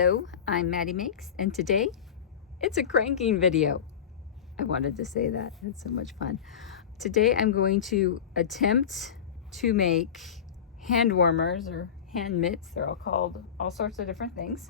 Hello, I'm Maddie Makes, and today it's a cranking video. I wanted to say that, it's so much fun. Today I'm going to attempt to make hand warmers or hand mitts. They're all called all sorts of different things.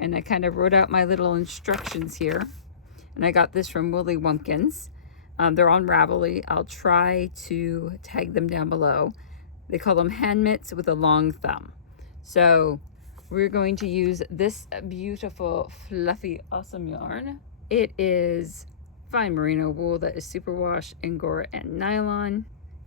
And I kind of wrote out my little instructions here. And I got this from Willy Wumpkins. They're on Ravelry. I'll try to tag them down below. They call them hand mitts with a long thumb. So we're going to use this beautiful, fluffy, awesome yarn. It is fine merino wool that is superwash, angora, and nylon.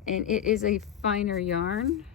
And it is a finer yarn.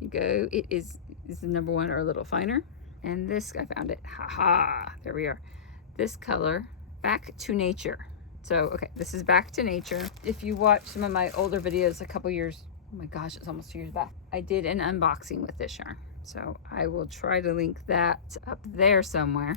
You go. It is the number one or a little finer. And this, I found it. Haha, there we are. This color, Back to Nature. So, okay, this is Back to Nature. If you watch some of my older videos a couple years, oh my gosh, it's almost 2 years back, I did an unboxing with this yarn. So I will try to link that up there somewhere.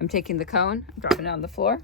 I'm taking the cone, I'm dropping it on the floor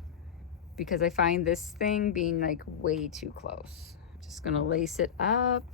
because I find this thing being like way too close. Just gonna lace it up.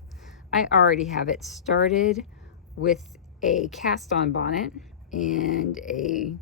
I already have it started with a cast on bonnet and a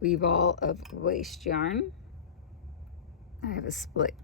weave all of waste yarn. I have a split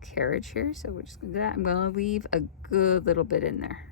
carriage here, so we're just gonna do that. I'm gonna leave a good little bit in there.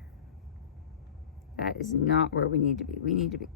That is not where we need to be. We need to be.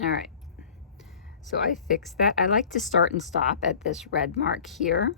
All right. So I fixed that. I like to start and stop at this red mark here.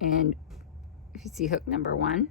And if you see hook number 1,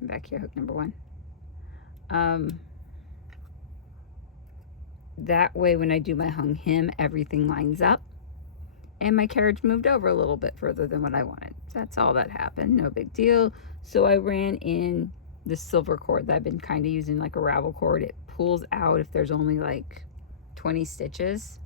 back here, hook number 1. That way when I do my hung hem, everything lines up. And my carriage moved over a little bit further than what I wanted. That's all that happened. No big deal. So I ran in the silver cord that I've been kind of using, like a ravel cord. It pulls out if there's only like 20 stitches.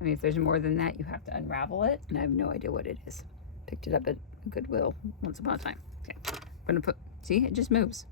I mean, if there's more than that, you have to unravel it. And I have no idea what it is. Picked it up at Goodwill once upon a time. Okay, I'm gonna put, see, it just moves.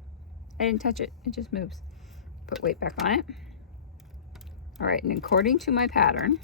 I didn't touch it, it just moves. Put weight back on it. All right, and according to my pattern,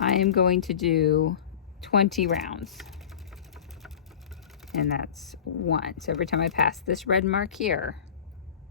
I am going to do 20 rounds. And that's 1. So every time I pass this red mark here,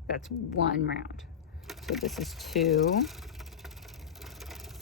that's 1 round. So this is 2,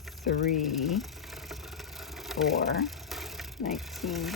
3, 4, 19,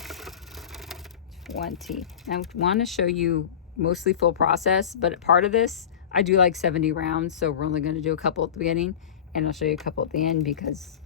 20. I want to show you mostly full process, but part of this, I do like 70 rounds. So we're only going to do a couple at the beginning, and I'll show you a couple at the end because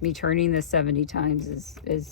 me turning this 70 times is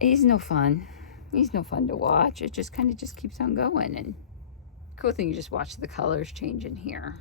no fun. He's no fun to watch. It just kind of just keeps on going. And cool thing, you just watch the colors change in here.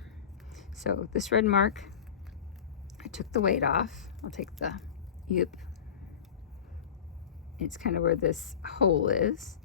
So this red mark, I took the weight off. I'll take the, yep. It's kind of where this hole is.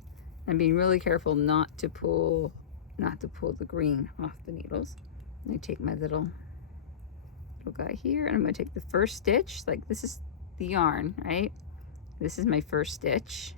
I'm being really careful not to pull the green off the needles. And I take my little guy here, and I'm going to take the first stitch. Like, this is the yarn, right? This is my first stitch.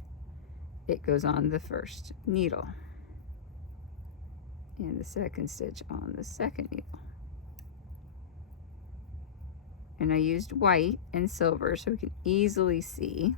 It goes on the first needle, and the second stitch on the second needle. And I used white and silver so we can easily see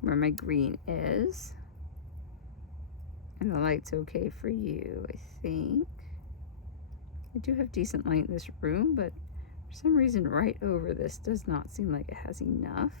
where my green is. And the light's okay for you, I think. I do have decent light in this room, but for some reason right over this does not seem like it has enough.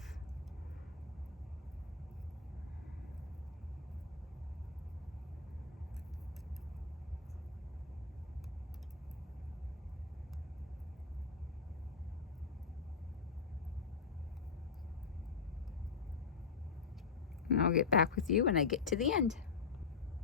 And I'll get back with you when I get to the end.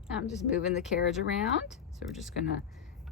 I'm just moving the carriage around. So we're just gonna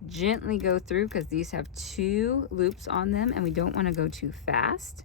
gently go through because these have 2 loops on them and we don't want to go too fast.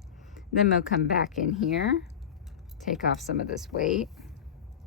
Then we'll come back in here, take off some of this weight,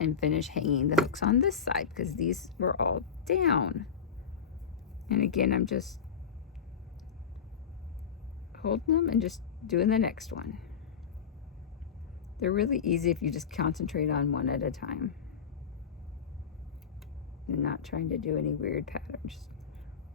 and finish hanging the hooks on this side because these were all down. And again, I'm just holding them and just doing the next one. They're really easy if you just concentrate on one at a time and not trying to do any weird patterns. Just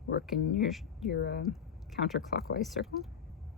working your counterclockwise circle,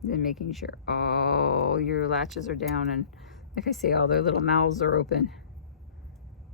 then making sure all your latches are down, and like I say, all their little mouths are open.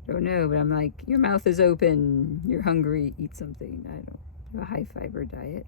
Don't know, but I'm like, your mouth is open, you're hungry, eat something. I don't a high fiber diet.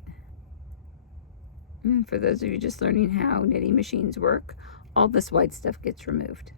For those of you just learning how knitting machines work, all this white stuff gets removed.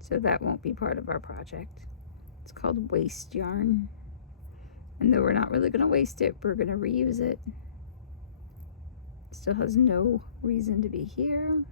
So that won't be part of our project. It's called waste yarn. And though we're not really going to waste it, we're going to reuse it. Still has no reason to be here.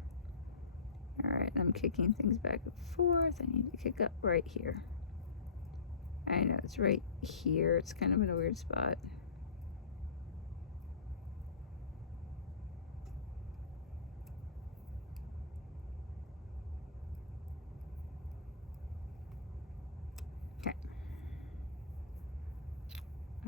All right, I'm kicking things back and forth. I need to kick up right here. I know it's right here. It's kind of in a weird spot.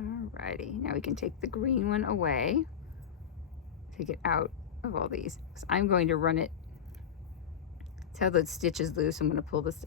Alrighty, now we can take the green one away. Take it out of all these. So I'm going to run it. That's how the stitch is loose. I'm going to pull this.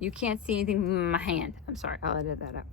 You can't see anything in my hand. I'm sorry, I'll edit that out.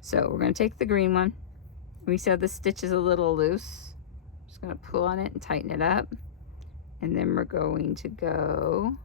So we're going to take the green one. We said the stitch is a little loose. Just going to pull on it and tighten it up. And then we're going to go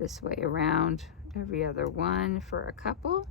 this way around every other one for a couple.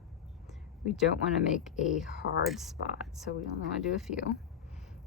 We don't want to make a hard spot, so we only want to do a few.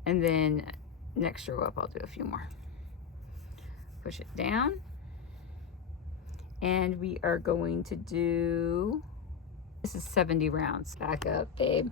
And then next row up, I'll do a few more. Push it down. And we are going to do, this is 70 rounds. Back up, babe.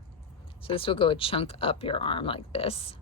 So this will go a chunk up your arm like this.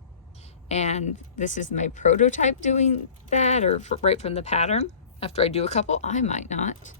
And this is my prototype doing that, or right from the pattern. After I do a couple, I might not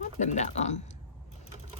want them that long.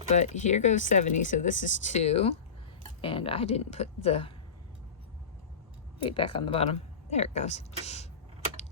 But here goes 70, so this is 2. And I didn't put the weight back on the bottom. There it goes.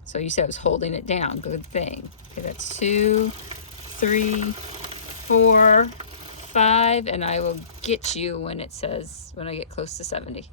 So you said I was holding it down. Good thing. Okay, that's 2, 3, 4, 5, and I will get you when it says, when I get close to 70.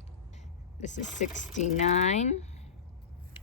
This is 69.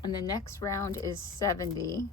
And the next round is 70.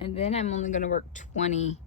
And then I'm only going to work 20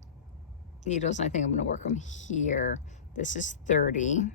needles. I think I'm going to work them here. This is 30.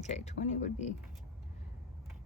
Okay, 20 would be,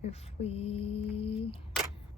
if we,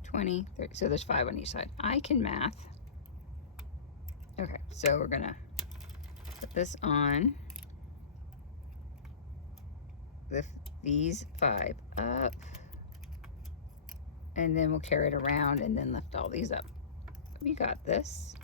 20, 30. So there's 5 on each side. I can math. Okay, so we're going to put this on. Lift these 5 up. And then we'll carry it around and then lift all these up. We got this.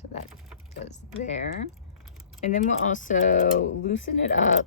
So that goes there. And then we'll also loosen it up.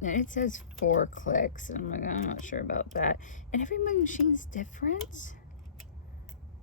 And it says 4 clicks. And I'm like, I'm not sure about that. And every machine's different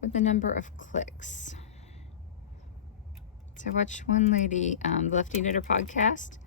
with the number of clicks. So I watched one lady, the Lefty Knitter podcast.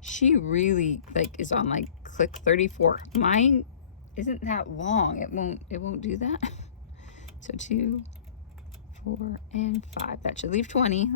She really is on like click 34. Mine isn't that long. It won't do that. So 2, 4, and 5. That should leave 20.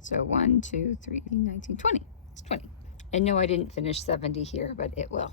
So 1, 2, 3, 19, 20. It's 20. And no, I didn't finish 70 here, but it will.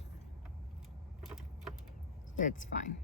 It's fine.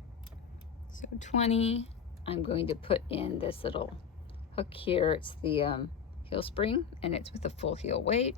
So 20, I'm going to put in this little hook here. It's the heel spring, and it's with a full heel weight.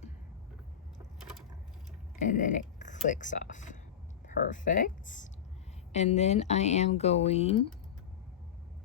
And then it clicks off. Perfect. And then I am going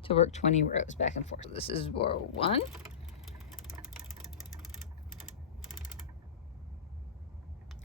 to work 20 rows back and forth. So this is row 1.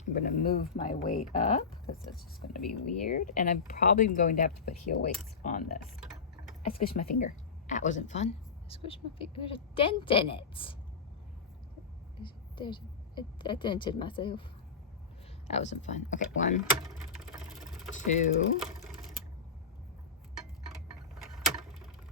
I'm going to move my weight up because that's just going to be weird. And I'm probably going to have to put heel weights on this. I squished my finger. That wasn't fun. I squished my finger. There's a dent in it. I dented myself. That wasn't fun. Okay, 1, 2,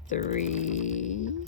3,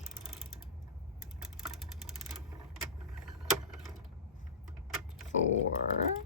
4.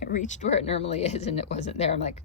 It reached where it normally is and it wasn't there. I'm like,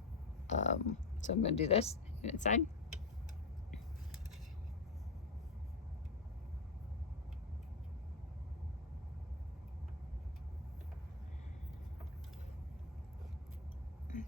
so I'm going to do this inside.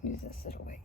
Use this little weight.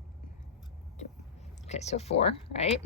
Okay, so 4, right?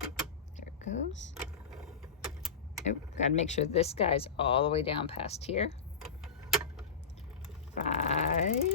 There it goes. Oh, gotta make sure this guy's all the way down past here. 5.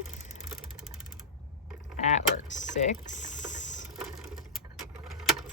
That works. 6,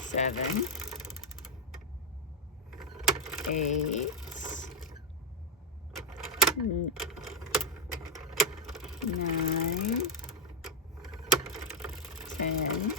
7, 8, 9, 10,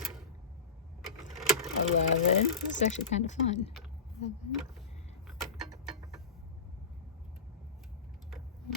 11. This is actually kind of fun. 11.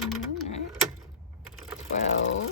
All right. 12,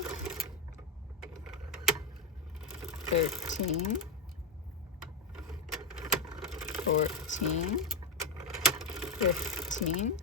13, 14, 15,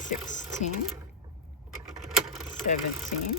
16, 17,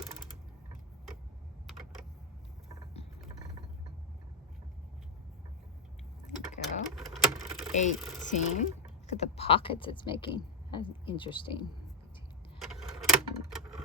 18. Look at the pockets it's making. That's interesting.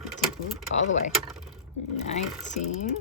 18, all the way. 19,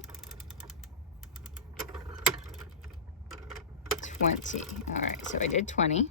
20. All right, so I did 20.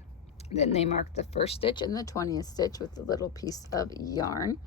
Then they marked the first stitch and the 20th stitch with a little piece of yarn.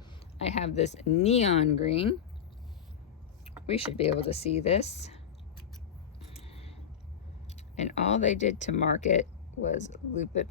I have this neon green. We should be able to see this. And all they did to mark it was loop it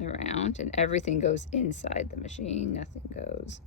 around, and everything goes inside the machine. Nothing goes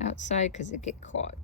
outside because it get caught.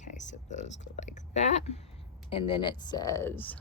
Okay, so those go like that. And then it says,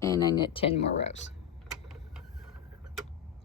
and I knit 10 more rows.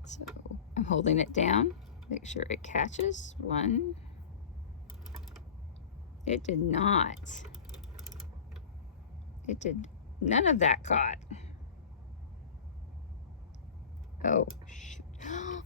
So I'm holding it down, make sure it catches. 1. It did not. It did, none of that caught. Oh, shoot.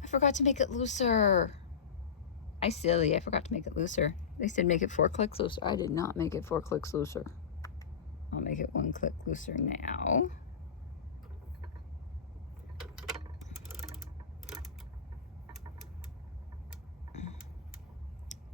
I forgot to make it looser. I silly, I forgot to make it looser. They said make it 4 clicks looser. I did not make it 4 clicks looser. I'll make it 1 click looser now.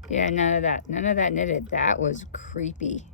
Yeah, none of that knitted. That was creepy.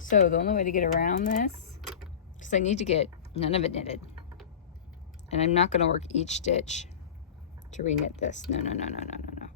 So the only way to get around this, because I need to get none of it knitted. And I'm not gonna work each stitch to re-knit this. No.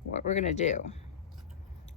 What we're gonna do,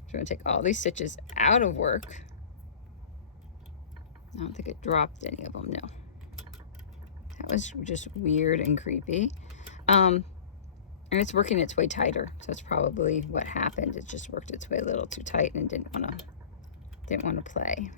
we're gonna take all these stitches out of work. I don't think it dropped any of them, no. That was just weird and creepy. And it's working its way tighter, so that's probably what happened. It just worked its way a little too tight and didn't want to play.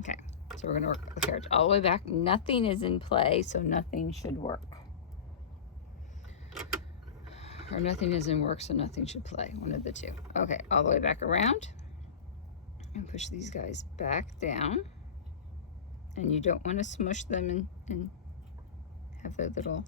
Okay, so we're gonna work the carriage all the way back. Nothing is in play, so nothing should work. Or nothing is in work, so nothing should play. One of the two. Okay, all the way back around. And push these guys back down. And you don't want to smush them and have their little...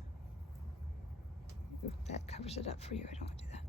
That covers it up for you. I don't want to do that.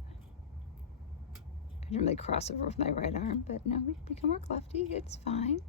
I normally cross over with my right arm, but no, we can work lefty. It's fine.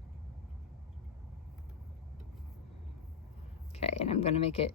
Okay, and I'm going to make it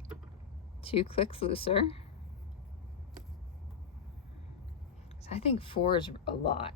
2 clicks looser. So I think 4 is a lot.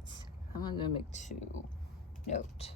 I'm going to make 2. Note.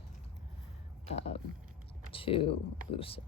2 looser.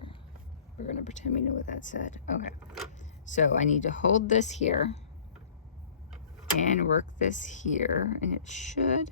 We're going to pretend we know what that said. Okay. So I need to hold this here and work this here, and it should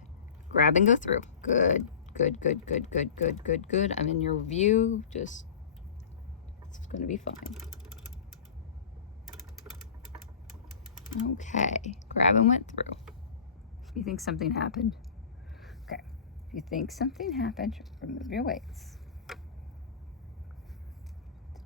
grab and go through. Good. I'm in your view. Just, it's going to be fine. Okay, grab and went through. If you think something happened. Okay, if you think something happened, remove your weights.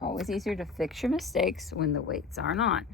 Always easier to fix your mistakes when the weights aren't on.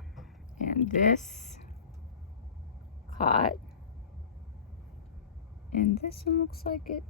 And this caught. And this one looks like it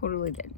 totally didn't.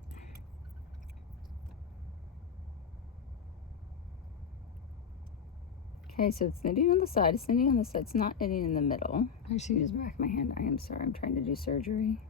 Okay, so it's knitting on the side. It's knitting on the side. It's not knitting in the middle. I should use back my hand. I am sorry. I'm trying to do surgery.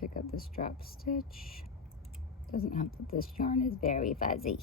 Pick up this drop stitch. Doesn't help that this yarn is very fuzzy.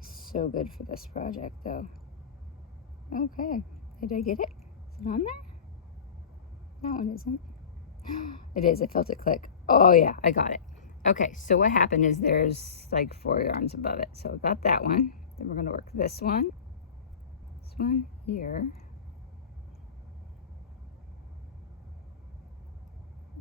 So good for this project though. Okay, did I get it? Is it on there? That one isn't. It is, I felt it click. Oh yeah, I got it. Okay, so what happened is there's like 4 yarns above it. So I got that one. Then we're gonna work this one here.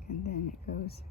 And then it goes.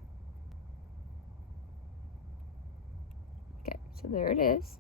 Okay, so there it is.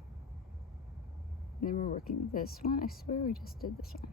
And then we're working this one. I swear we just did this one.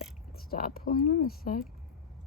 Okay, stop pulling on this side.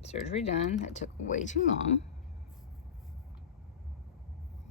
Surgery done. That took way too long.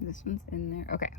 This one's in there. Okay,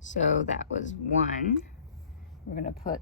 so that was one. We're gonna put,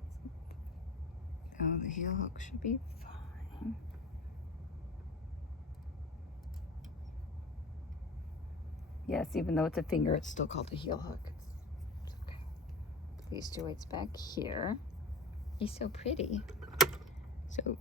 oh, the heel hook should be fine. Yes, even though it's a finger, it's still called a heel hook. It's okay. These two weights back here. He's so pretty. So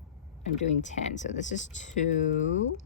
I'm doing 10. So this is 2.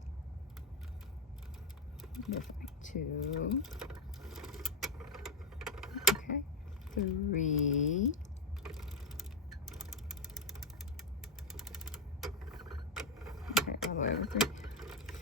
This one, 2. Okay. 3. Okay, all the way over 3.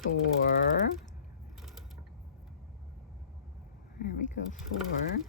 4. There we go. 4.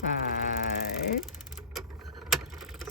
5.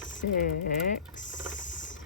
6.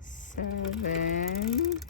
7.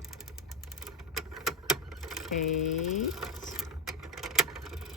8.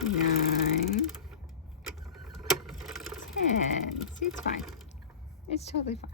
9. 10. See, it's fine. It's totally fine.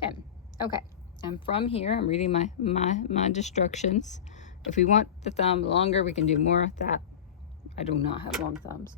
10. Okay. And from here, I'm reading my instructions. If we want the thumb longer, we can do more of that. I do not have long thumbs.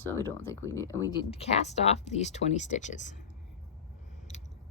So we don't think we need to cast off these 20 stitches.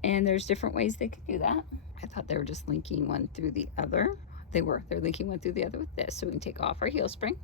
And there's different ways they could do that. I thought they were just linking one through the other. They're linking one through the other with this. So we can take off our heel spring.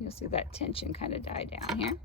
You'll see that tension kind of die down here.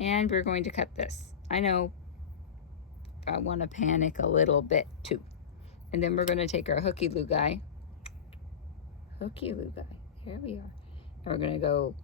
And we're going to cut this. I know I want to panic a little bit too. And then we're going to take our hooky loo guy. Hooky loo guy. Here we are. And we're going to go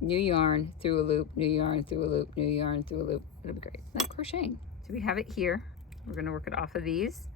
new yarn through a loop, new yarn through a loop, new yarn through a loop. It'll be great. Like crocheting. So we have it here. We're going to work it off of these.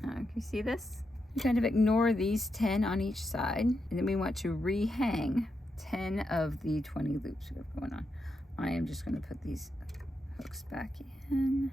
Can you see this? You kind of ignore these 10 on each side, and then we want to rehang 10 of the 20 loops we have going on. I am just going to put these hooks back in.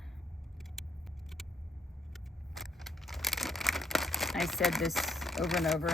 I said this over and over.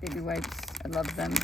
Baby wipes, I love them.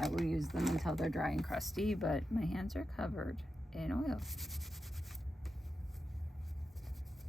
I will use them until they're dry and crusty, but my hands are covered in oil.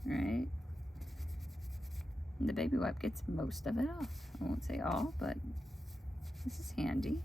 Right? The baby wipe gets most of it off. I won't say all, but this is handy.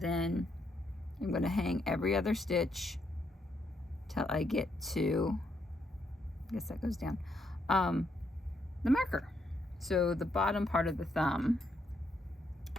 Then I'm going to hang every other stitch till I get to, I guess that goes down, the marker. So the bottom part of the thumb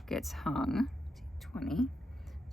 gets hung. 20.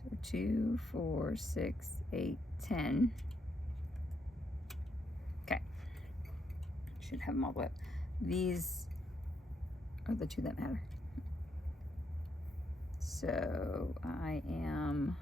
So 2, 4, 6, 8, 10. Okay. Should have them all the way up. These are the two that matter. So I am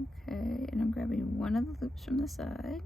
Okay, and I'm grabbing one of the loops from the side,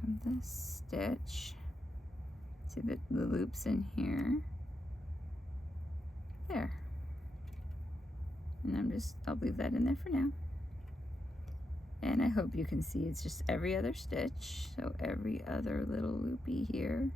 from this stitch. See the loops in here. There. And I'll leave that in there for now. And I hope you can see it's just every other stitch. So every other little loopy here.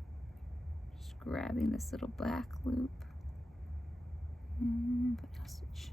Just grabbing this little black loop. And buttonhole stitch.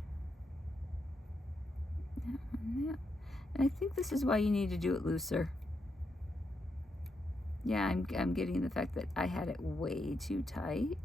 That one, that. And I think this is why you need to do it looser. Yeah, I'm getting the fact that I had it way too tight.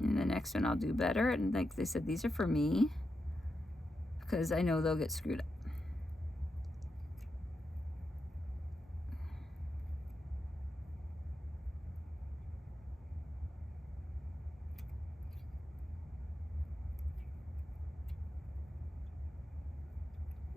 And the next one I'll do better. And like they said, these are for me because I know they'll get screwed up.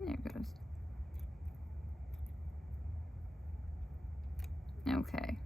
There it goes. Okay.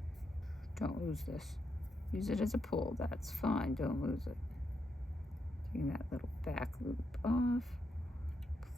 Don't lose this. Use it as a pull. That's fine. Don't lose it. Taking that little back loop off.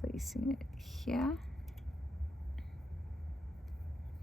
Placing it here.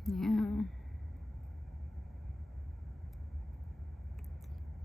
Yeah.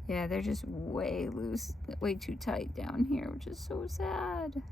Yeah, they're just way loose, way too tight down here, which is so sad.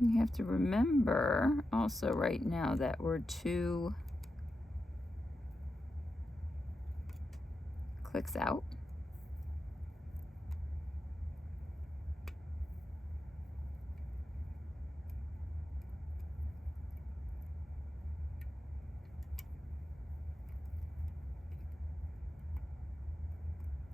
You have to remember also right now that we're 2 clicks out.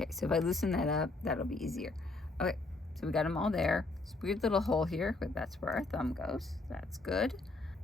Okay, so if I loosen that up, that'll be easier. Okay, so we got them all there. This weird little hole here, but that's where our thumb goes. That's good.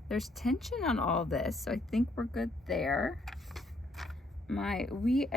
There's tension on all this, so I think we're good there. My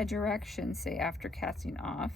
directions say after casting off,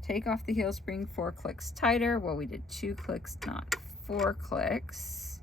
take off the heel spring 4 clicks tighter. Well, we did 2 clicks, not 4 clicks.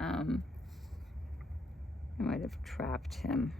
I might have trapped him.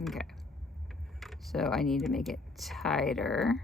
Okay, so I need to make it tighter.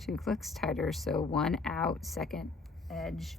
2 clicks tighter, so 1 out, second edge.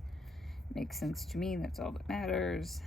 Makes sense to me, that's all that matters.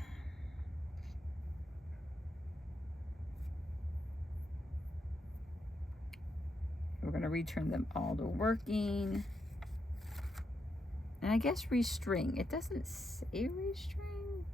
We're gonna return them all to working. And I guess restring. It doesn't say restring,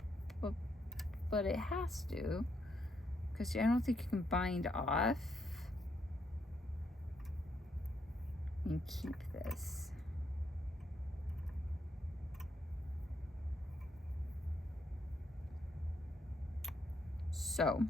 but it has to. Because I don't think you can bind off and keep this. So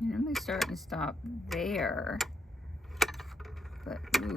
I'm going to start and stop there. But, ooh.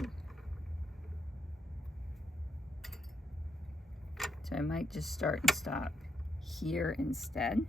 So I might just start and stop here instead.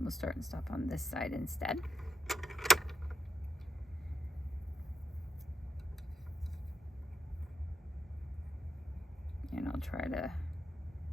We'll start and stop on this side instead. And I'll try to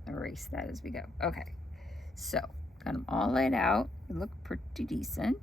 erase that as we go. Okay, so got them all laid out. They look pretty decent.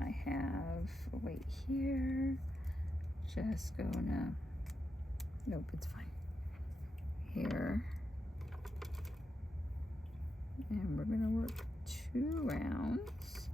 I have a weight here. Just gonna, nope, it's fine. Here. And we're gonna work 2 rounds.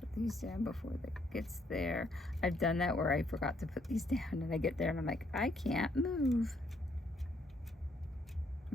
Put these down before that gets there. I've done that where I forgot to put these down and I get there and I'm like, I can't move.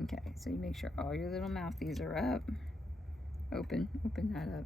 Okay, so you make sure all your little mouthies are up. Open that up.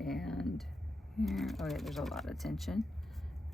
And here, oh yeah, there's a lot of tension.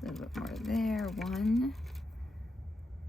A little bit more there, 1.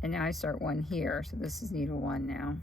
And now I start 1 here, so this is needle 1 now,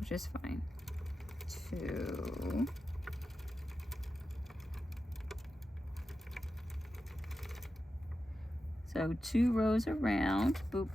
which is fine. 2. So 2 rows around, boop.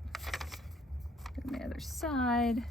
On the other side.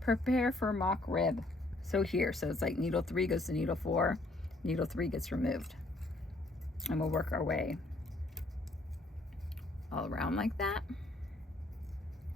Prepare for mock rib. So here, so it's like needle 3 goes to needle 4. needle 3 gets removed. And we'll work our way all around like that.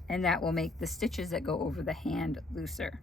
And that will make the stitches that go over the hand looser.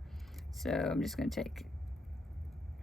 So I'm just going to take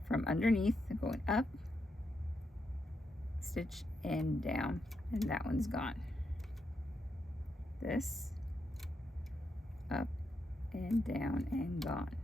from underneath, going up, stitch and down, and that one's gone. This, up and down and gone.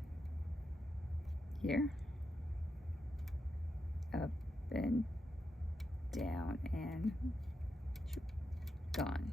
Here, up and down and gone.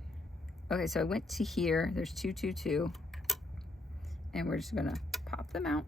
Okay, so I went to here, there's 2, 2, 2, and we're just gonna pop them out,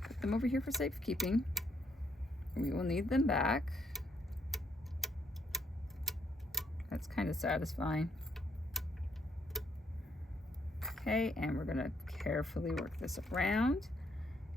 put them over here for safekeeping. We will need them back. That's kind of satisfying. Okay, and we're gonna carefully work this around,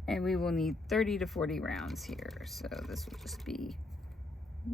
and we will need 30 to 40 rounds here. So this will just be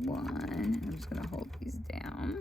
1. I'm just gonna hold these down.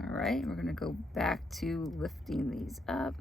All right, we're gonna go back to lifting these up.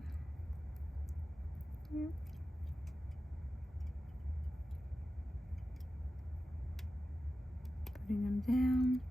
Putting them down,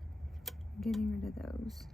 getting rid of those.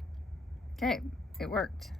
Okay, it worked.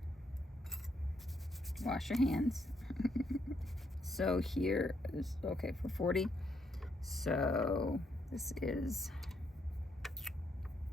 Wash your hands. So here is, okay, for 40. So this is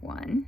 1,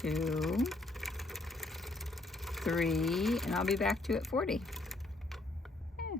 2, 3, and I'll be back to it 40.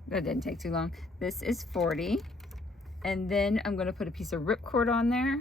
That didn't take too long. This is 40. And then I'm gonna put a piece of ripcord on there.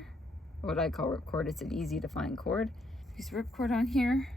What I call ripcord, it's an easy to find cord. Piece of ripcord on here.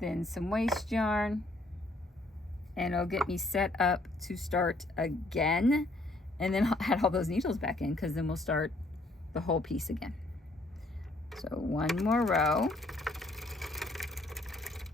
Then some waste yarn. And it'll get me set up to start again. And then I'll add all those needles back in, because then we'll start the whole piece again. So 1 more row.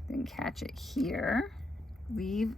Then catch it here. Leave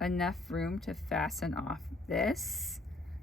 enough room to fasten off this.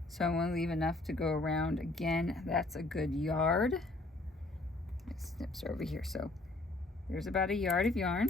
So I want to leave enough to go around again. That's a good yard. My snips are over here. So there's about a yard of yarn.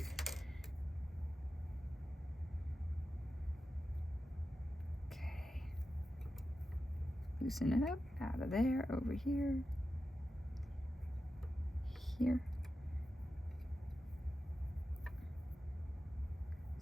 Okay. Loosen it up, out of there, over here, here.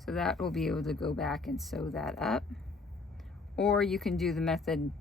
So that will be able to go back and sew that up. Or you can do the method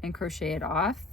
and crochet it off.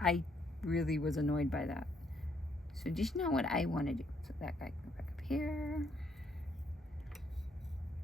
I really was annoyed by that. So just know what I want to do. So that guy can go back up here.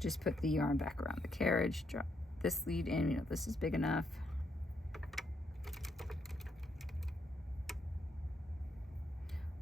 Just put the yarn back around the carriage. Drop this lead in. You know, this is big enough.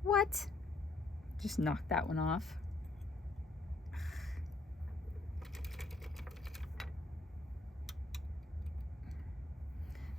What? Just knock that one off.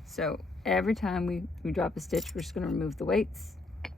So every time we drop a stitch, we're just going to remove the weights. Oh,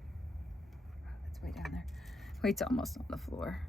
that's way down there. Weight's almost on the floor.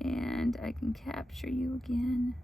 And I can capture you again.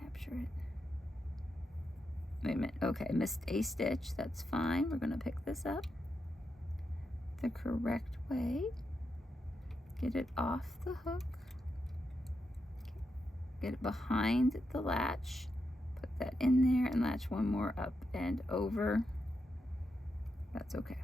Capture it. Wait a minute. Okay, I missed a stitch. That's fine. We're going to pick this up the correct way. Get it off the hook. Get it behind the latch. Put that in there and latch one more up and over. That's okay.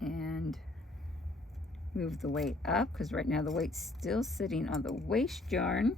And move the weight up, because right now the weight's still sitting on the waste yarn.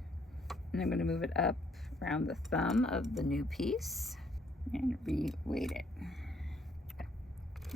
And I'm going to move it up around the thumb of the new piece and re-weight it. Okay.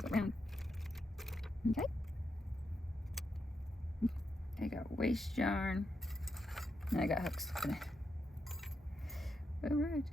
Go around. Okay. I got waste yarn, and I got hooks. All right.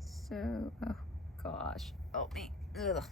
So, oh gosh, oh me, ugh.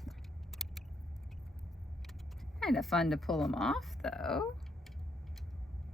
Kind of fun to pull them off, though.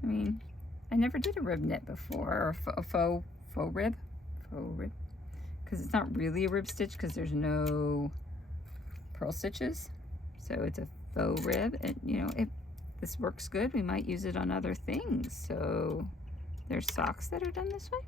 I mean, I never did a rib knit before, or a faux rib, because it's not really a rib stitch because there's no purl stitches. So it's a faux rib, and you know, if this works good, we might use it on other things. So there's socks that are done this way.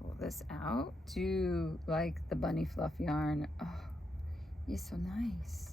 Pull this out. Do like the bunny fluff yarn. Oh, It's so nice.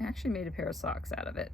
I actually made a pair of socks out of it.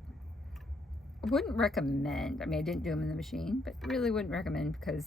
I wouldn't recommend, I mean, I didn't do them in the machine, but really wouldn't recommend because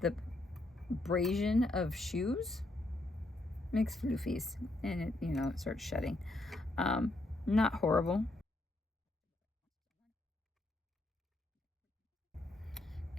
the abrasion of shoes makes floofies and it, you know, it starts shedding. Not horrible.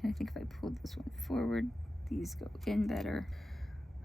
And I think if I pull this one forward, these go in better.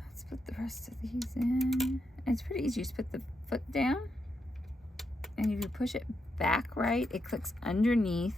Let's put the rest of these in. And it's pretty easy. You just put the foot down, and if you push it back right, it clicks underneath,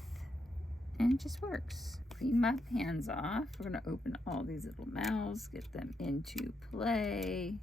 and it just works. Clean my hands off. We're gonna open all these little mouths, get them into play.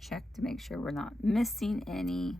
Check to make sure we're not missing any.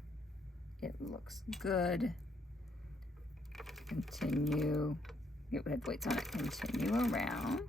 It looks good. Continue. Get head weights on it. Continue around.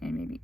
And maybe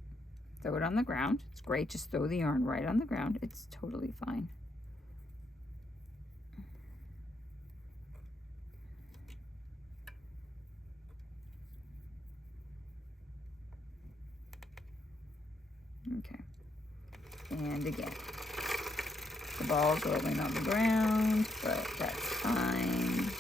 throw it on the ground. It's great. Just throw the yarn right on the ground. It's totally fine. Okay. And again. The ball's rolling on the ground, but that's fine.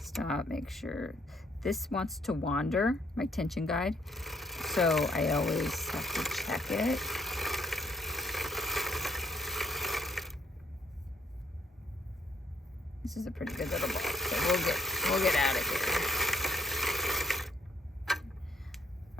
Stop, make sure. This wants to wander, my tension guide, so I always have to check it. This is a pretty good little ball, so we'll get out of here.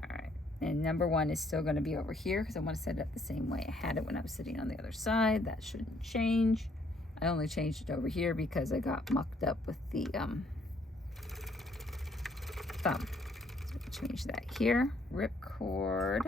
All right, and number one is still going to be over here because I want to set it up the same way I had it when I was sitting on the other side. That shouldn't change. I only changed it over here because I got mucked up with the thumb. So we'll change that here. Rip cord.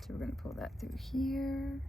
So we're going to pull that through here.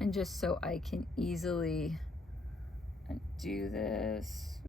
And just so I can easily undo this.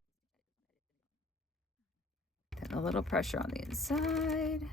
Put a little pressure on the inside.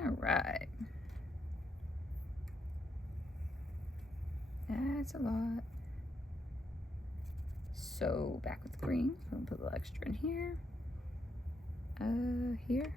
All right. That's a lot. So back with the green. So I'm gonna put a little extra in here. Here.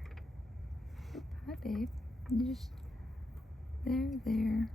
Oop, hi, babe. You just there.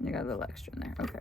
You got a little extra in there. Okay.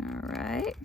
All right.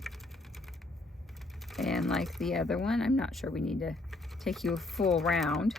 And like the other one, I'm not sure we need to take you a full round,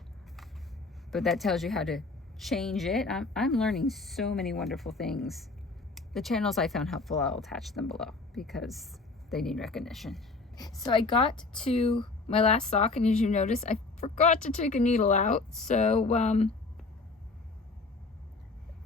but that tells you how to change it. I'm learning so many wonderful things. The channels I found helpful, I'll attach them below because they need recognition. So I got to my last sock, and as you notice, I forgot to take a needle out, so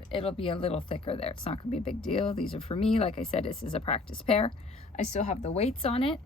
it'll be a little thicker there. It's not gonna be a big deal. These are for me. Like I said, this is a practice pair. I still have the weights on it,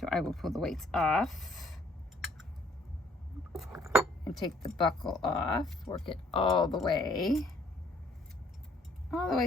so I will pull the weights off and take the buckle off, work it all the way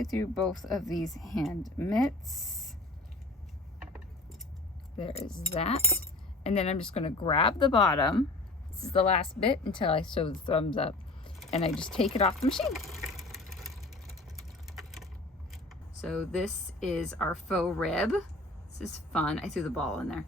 through both of these hand mitts. There is that. And then I'm just going to grab the bottom. This is the last bit until I sew the thumbs up. And I just take it off the machine. So this is our faux rib. This is fun. I threw the ball in there.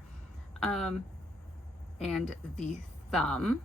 And the thumb.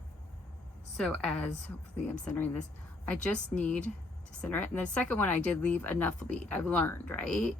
So as, hopefully I'm centering this, I just need to center it. And the second one I did leave enough lead. I've learned, right?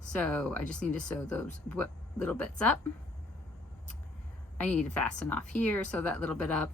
So I just need to sew those little bits up. I need to fasten off here, sew that little bit up,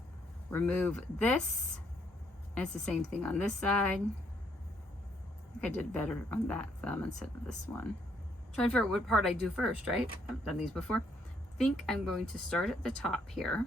remove this, and it's the same thing on this side. I think I did better on that thumb instead of this one. Trying to figure out what part I do first, right? I haven't done these before. I think I'm going to start at the top here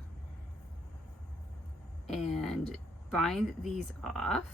and bind these off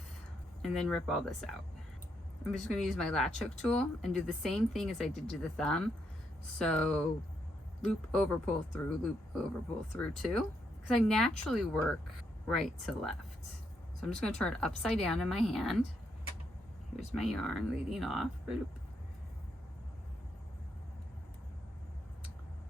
and then rip all this out. I'm just going to use my latch hook tool and do the same thing as I did to the thumb. So loop over, pull through, loop over, pull through too, because I naturally work right to left. So I'm just going to turn it upside down in my hand. Here's my yarn leading off.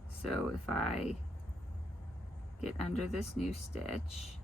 So if I get under this new stitch,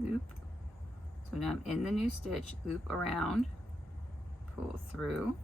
loop. So So now I'm in the new stitch, loop around, pull through,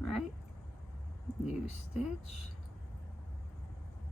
right? New stitch,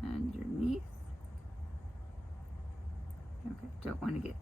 underneath. Okay, don't want to get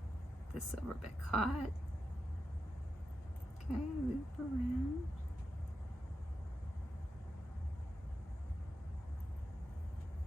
the silver bit caught. Okay, loop around.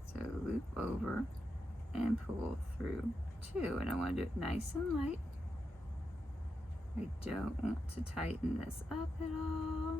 So loop over and pull through 2, and I want to do it nice and light. I don't want to tighten this up at all.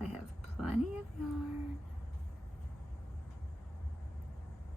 I have plenty of yarn.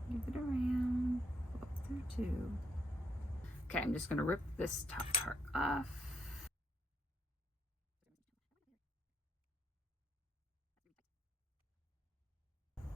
Move it around, pull through 2. Okay, I'm just going to rip this top part off.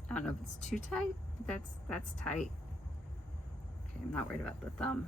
I don't know if it's too tight. That's tight. Okay, I'm not worried about the thumb.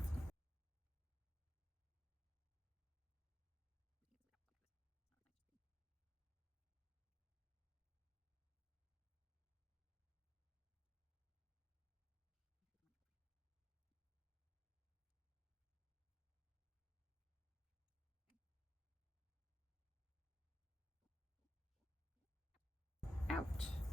Ouch.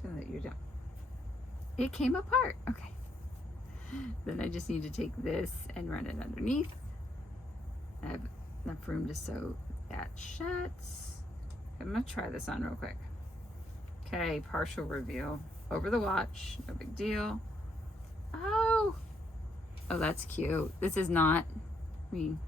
So that you're done. It came apart. Okay. Then I just need to take this and run it underneath. I have enough room to sew that shut. I'm gonna try this on real quick. Okay, partial reveal. Over the watch, no big deal. Oh, that's cute. This is not, I mean,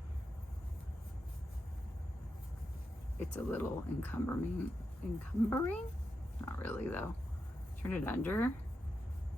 it's a little encumbering? Not really though. Turn it under.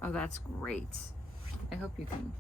Oh, that's great. I hope you can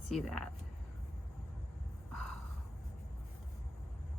see that. Oh.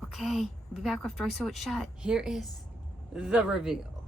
Okay, I'll be back after I sew it shut. Here is the reveal.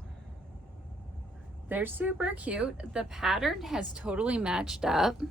They're super cute. The pattern has totally matched up.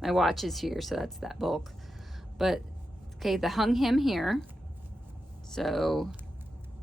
My watch is here, so that's that bulk. But, okay, the hung hem here. So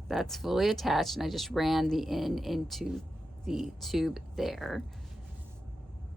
that's fully attached, and I just ran the end into the tube there.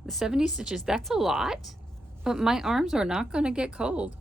The 70 stitches, that's a lot, but my arms are not going to get cold.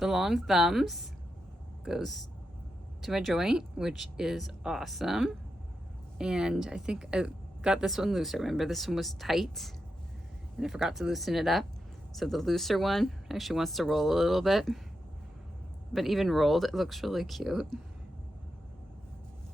The long thumbs goes to my joint, which is awesome. And I think I got this one looser. Remember, this one was tight, and I forgot to loosen it up. So the looser one actually wants to roll a little bit, but even rolled, it looks really cute.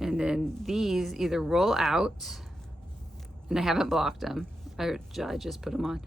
And then these either roll out, and I haven't blocked them. I just put them on.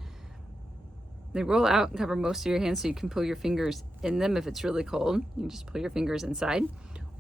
They roll out and cover most of your hands, so you can pull your fingers in them if it's really cold. You can just pull your fingers inside.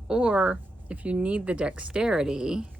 Or if you need the dexterity,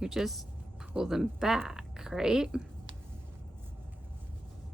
you just pull them back, right?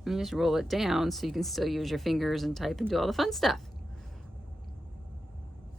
And you just roll it down so you can still use your fingers and type and do all the fun stuff.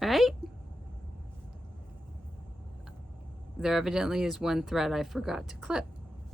All right? There evidently is one thread I forgot to clip.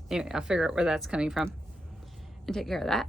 Anyway, I'll figure out where that's coming from and take care of that.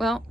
Well,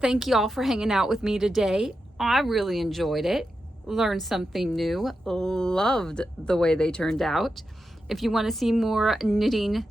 thank you all for hanging out with me today. I really enjoyed it. Learned something new. Loved the way they turned out. If you want to see more knitting,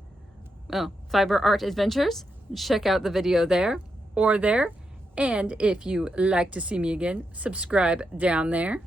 fiber art adventures, check out the video there or there. And if you like to see me again, subscribe down there.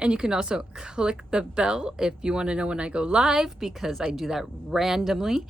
And you can also click the bell if you want to know when I go live, because I do that randomly.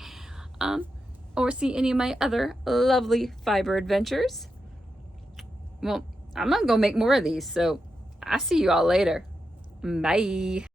Or see any of my other lovely fiber adventures. Well, I'm gonna go make more of these, so I'll see you all later. Bye.